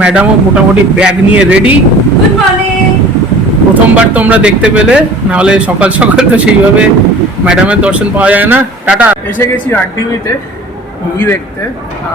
ম্যাডামও মোটামুটি ব্যাগ নিয়ে ready. Good morning. প্রথমবার তোমরা দেখতে পেলে, নাহলে সকাল সকাল তো সেইভাবে ম্যাডামের দর্শন পাওয়া যায় না। টাটা। এসে গেছি আরটিভিতে মুভি দেখতে।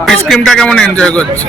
আইসক্রিমটা কেমন এনজয় করছে?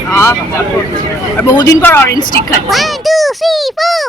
আর বহুদিন পর অরেঞ্জ স্টিক খাচ্ছি। 1 2 3 4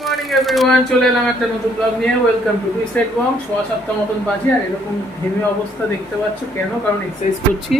মর্নিং এভরিওয়ান, চলে এলাম একটা নতুন ব্লগ নিয়ে। ওয়েলকাম টু টুইস্টেড বং। 6-7টা মতন বাজে আর এরকম ঘেমে অবস্থা দেখতে পাচ্ছ কেন? কারণ এক্সারসাইজ করছি,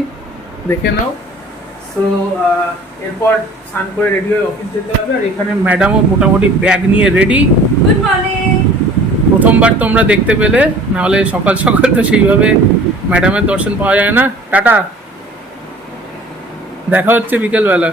দেখে নাও। সো এরপর স্নান করে রেডি হয়ে অফিস যেতে হবে। আর এখানে ম্যাডামও মোটামুটি ব্যাগ নিয়ে রেডি। Good morning. প্রথমবার তোমরা দেখতে পেলে, নাহলে সকাল সকাল তো সেইভাবে ম্যাডামের দর্শন পাওয়া যায় না। টাটা, দেখা হচ্ছে বিকেলবেলা।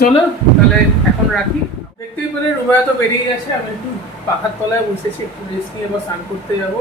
চলো তাহলে এখন রাখি। দেখতেই পেলে রুবায়া তো বেরিয়ে গেছে, আমি একটু পাখার তলায় বসেছি, একটু রেস্ট নিয়ে এবার স্নান করতে যাব।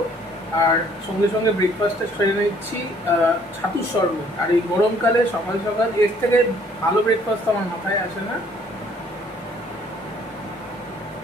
আর সঙ্গে সঙ্গে ব্রেকফাস্টটা সেরে নিচ্ছি, ছাতুর শরবত। আর এই গরমকালে সকাল সকাল এর থেকে ভালো ব্রেকফাস্ট আমার মাথায় আসে না।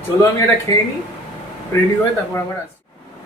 চলো আমি এটা খেয়ে নিই, রেডি হয়ে তারপর আবার আসি।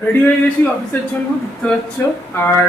রেডি হয়ে গেছি অফিসের জন্য, দেখতে পাচ্ছ। আর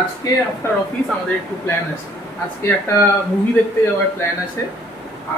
আজকে আফটার অফিস আমাদের একটু প্ল্যান আছে। আজকে একটা মুভি দেখতে যাওয়ার প্ল্যান আছে।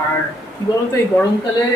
আর কি বলতো, এই গরমকালে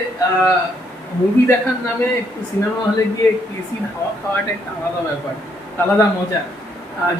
মুভি দেখার নামে একটু সিনেমা হলে গিয়ে একটু এসির হাওয়া খাওয়াটা একটা আলাদা ব্যাপার, আলাদা মজা।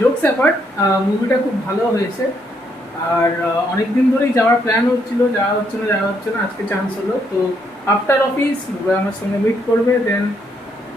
জোকস অ্যাপার্ট, মুভিটা খুব ভালো হয়েছে। আর অনেকদিন ধরেই যাওয়ার প্ল্যান হচ্ছিল, যাওয়া হচ্ছে না, আজকে চান্স হলো। তো আফটার অফিস আমার সঙ্গে মিট করবে, দেন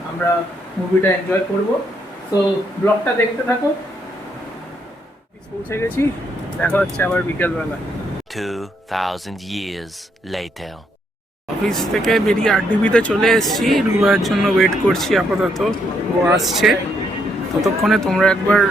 আমরা মুভিটা এনজয় করব। তো ব্লগটা দেখতে থাকো। পৌঁছে গেছি, দেখা হচ্ছে আবার বিকেলবেলা। 2000 years later. অফিস থেকে বেরিয়ে আরডিবিতে চলে এসেছি, রুবার জন্য ওয়েট করছি আপাতত। ও আসছে, ততক্ষণে তোমরা একবার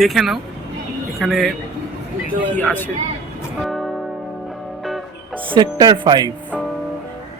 দেখে নাও এখানে কি আছে। সেক্টর 5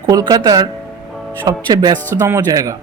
কলকাতার সবচেয়ে ব্যস্ততম জায়গা।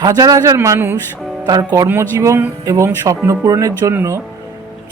হাজার হাজার মানুষ তার কর্মজীবন এবং স্বপ্ন পূরণের জন্য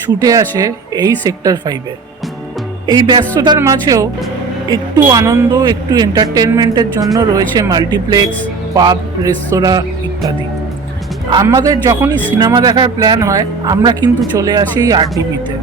ছুটে আসে এই সেক্টর 5-এ। এই ব্যস্ততার মাঝেও একটু আনন্দ, একটু এন্টারটেনমেন্টের জন্য রয়েছে মাল্টিপ্লেক্স, পাব, রেস্তোরাঁ ইত্যাদি। আমাদের যখনই সিনেমা দেখার প্ল্যান হয়, আমরা কিন্তু চলে আসি এই আরটিভিতে,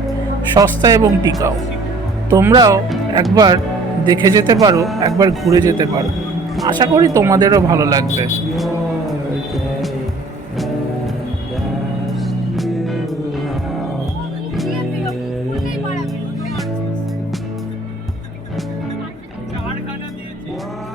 সস্তা এবং টিকাও। তোমরাও একবার দেখে যেতে পারো, একবার ঘুরে যেতে পারো। আশা করি তোমাদেরও ভালো লাগবে।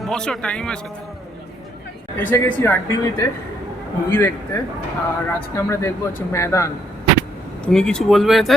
বসো, টাইম আছে তো। এসে গেছি আরটিভিতে মুভি দেখতে। আর আজকে আমরা দেখবো হচ্ছে ময়দান। তুমি কিছু বলবে এতে?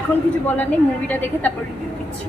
এখন কিছু বলার নেই, মুভিটা দেখে তারপর রিভিউ দিচ্ছি।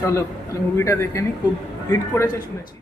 চলো তাহলে মুভিটা দেখে নি, খুব হিট করেছে শুনেছি।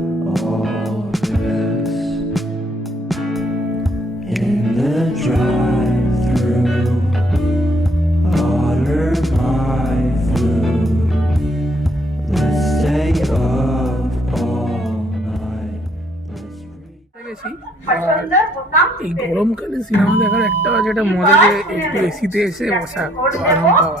এই গরমকালে সিনেমা দেখার একটা যেটা মজা, যে একটু এসিতে এসে বসা, আরাম পাওয়া।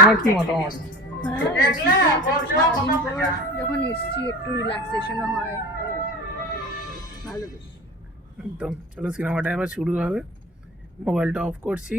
আমার কি মতামত? যখন এসছি একটু রিল্যাক্সেশনও হয়, ভালো বেশ। একদম। চলো সিনেমাটা এবার শুরু হবে। মোবাইলটা অফ করছি।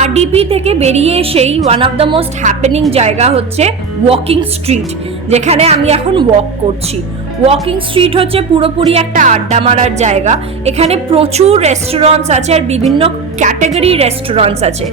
আরডিপি থেকে বেরিয়ে এসেই one of the most happening জায়গা হচ্ছে ওয়াকিং স্ট্রিট, যেখানে আমি এখন ওয়াক করছি। ওয়াকিং স্ট্রিট হচ্ছে পুরোপুরি একটা আড্ডা মারার জায়গা। এখানে প্রচুর রেস্টুরেন্টস আছে আর বিভিন্ন ক্যাটাগরি রেস্টুরেন্টস আছে।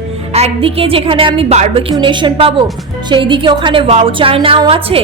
একদিকে যেখানে আমি বারবিকিউ নেশন পাবো, সেই দিকে ওখানে ওয়াও চায়নাও আছে,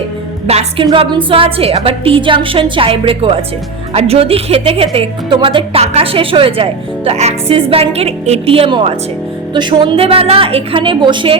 বাস্কিন রবিন্সও আছে, আবার টি জাংশন চায় ব্রেকও আছে। আর যদি খেতে খেতে তোমাদের টাকা শেষ হয়ে যায়, তো অ্যাক্সিস ব্যাংকের এটিএমও আছে। তো সন্ধেবেলা এখানে বসে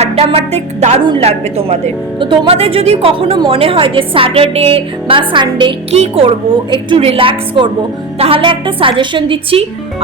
আড্ডা মারতে দারুণ লাগবে তোমাদের। তো তোমাদের যদি কখনো মনে হয় যে স্যাটারডে বা সানডে কি করব, একটু রিল্যাক্স করব, তাহলে একটা সাজেশন দিচ্ছি,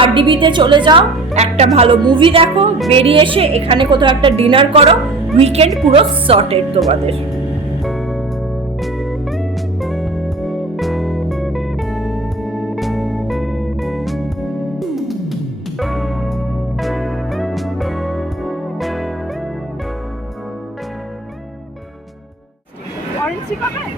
আরডিবিতে চলে যাও, একটা ভালো মুভি দেখো, বেরিয়ে এসে এখানে কোথাও একটা ডিনার করো, উইকেন্ড পুরো সর্টেড তোমাদের।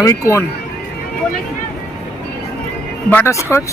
আমি কোন বাটারস্কচ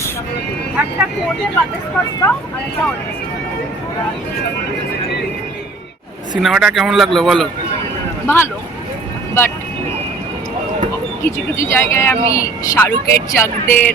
একটা কোনে বাটারস্কচ দাও আর একটা অরেঞ্জ। সিনেমাটা কেমন লাগলো বলো? ভালো, বাট কিছু কিছু জায়গায় আমি শাহরুখের চাকদের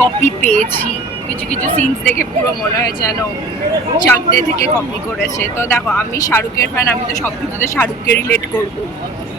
কপি পেয়েছি। কিছু কিছু সিনস দেখে পুরো মনে হয় যেন চাকদে থেকে কপি করেছে। তো দেখো, আমি শাহরুখের ফ্যান, আমি তো সব কিছুতে শাহরুখকে রিলেট করবো।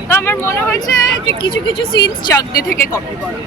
তো আমার মনে হয়েছে যে কিছু কিছু সিনস চাকদে থেকে কপি করা।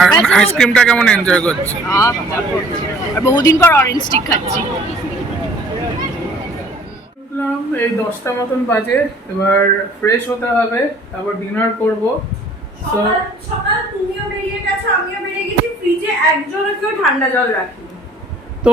আর আইসক্রিমটা কেমন এনজয় করছো? আর বহুদিন পর অরেঞ্জ স্টিক খাচ্ছি। উঠলাম এই 10টা মতন বাজে, এবার ফ্রেশ হতে হবে, তারপর ডিনার করব। সকাল সকাল তুমিও বেরিয়ে গেছো, আমিও বেরিয়ে গেছি, ফ্রিজে একজনও কেউ ঠান্ডা জল রাখিনি। তো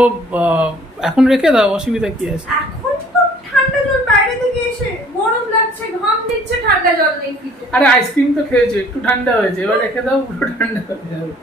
এখন রেখে দাও, অসুবিধা কি আছে? এখন তো ঠান্ডা জল বাইরে থেকে এসে গরম লাগছে, ঘাম দিচ্ছে, ঠান্ডা জল নেই ফ্রিজে। আরে আইসক্রিম তো খেয়েছো, একটু ঠান্ডা হয়েছে, এবার রেখে দাও, পুরো ঠান্ডা হয়ে যাবে।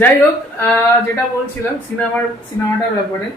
যাই হোক, যেটা বলছিলাম সিনেমাটার ব্যাপারে,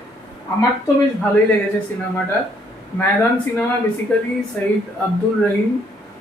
আমার তো বেশ ভালোই লেগেছে সিনেমাটা। ময়দান সিনেমা বেসিক্যালি সঈদ আব্দুল রহিম,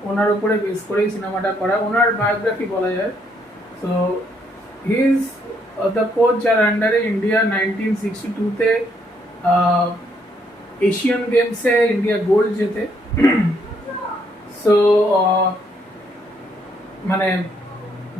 ওনার উপরে বেস করেই সিনেমাটা করা, ওনার বায়োগ্রাফি বলা যায়। So he is the coach যার আন্ডারে ইন্ডিয়া 1962-তে এশিয়ান গেমসে ইন্ডিয়া গোল্ড জেতে। সো মানে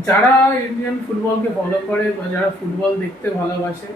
যারা ইন্ডিয়ান ফুটবলকে ফলো করে বা যারা ফুটবল দেখতে ভালোবাসে,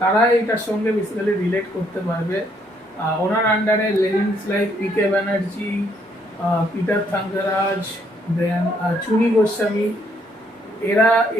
তারা এটার সঙ্গে বেসিক্যালি রিলেট করতে পারবে। ওনার আন্ডারে লেজেন্ডস লাইক পিকে ব্যানার্জি, পিটার থাঙ্গারাজ, দেন চুনি গোস্বামী,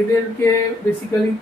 এদেরকে বেসিক্যালি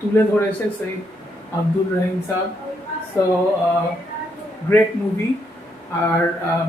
তুলে ধরেছে সঈদ আব্দুল রহিম সাহেব। So great movie. আর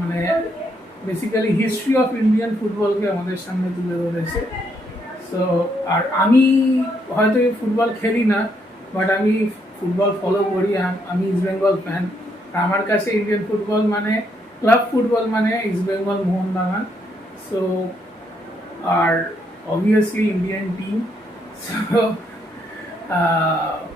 মানে বেসিক্যালি হিস্ট্রি অফ ইন্ডিয়ান ফুটবলকে আমাদের সামনে তুলে ধরেছে। সো আর আমি হয়তো ফুটবল খেলি না, বাট আমি ফুটবল ফলো করি, আমি ইস্ট বেঙ্গল ফ্যান। আমার কাছে ইন্ডিয়ান ফুটবল মানে ক্লাব ফুটবল মানে ইস্ট বেঙ্গল মোহনবাগান। সো আর অবভিয়াসলি ইন্ডিয়ান টিম। সো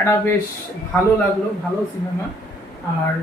একটা বেশ ভালো লাগলো, ভালো সিনেমা। আর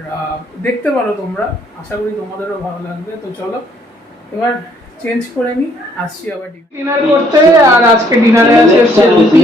দেখতে পারো তোমরা, আশা করি তোমাদেরও ভালো লাগবে। তো চলো এবার চেঞ্জ করে নি, আসছি আবার ডিনার করতে। আর আজকে ডিনারে আছে রুটি,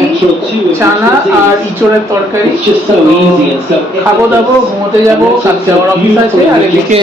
চানা আর ইঁচড়ের তরকারি। খাবো দাবো, ঘুমোতে যাবো, কালকে আবার অফিস আছে। আর এদিকে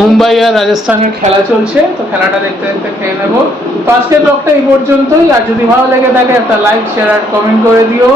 মুম্বাই আর রাজস্থানের খেলা চলছে, তো খেলাটা দেখতে দেখতে খেয়ে নেবো। তো আজকের ব্লগটা এই পর্যন্তই। আর যদি ভালো লেগে থাকে একটা লাইক, শেয়ার আর কমেন্ট করে দিও,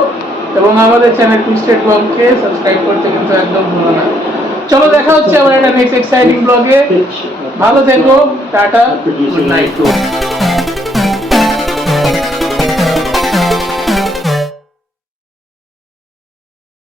এবং আমাদের চ্যানেল টুইস্টেড ব্লগকে সাবস্ক্রাইব করতে কিন্তু একদম ভুলো না। চলো দেখা হচ্ছে আবার একটা নেক্সট এক্সাইটিং ব্লগে। ভালো থেকো, টাটা, গুড নাইট।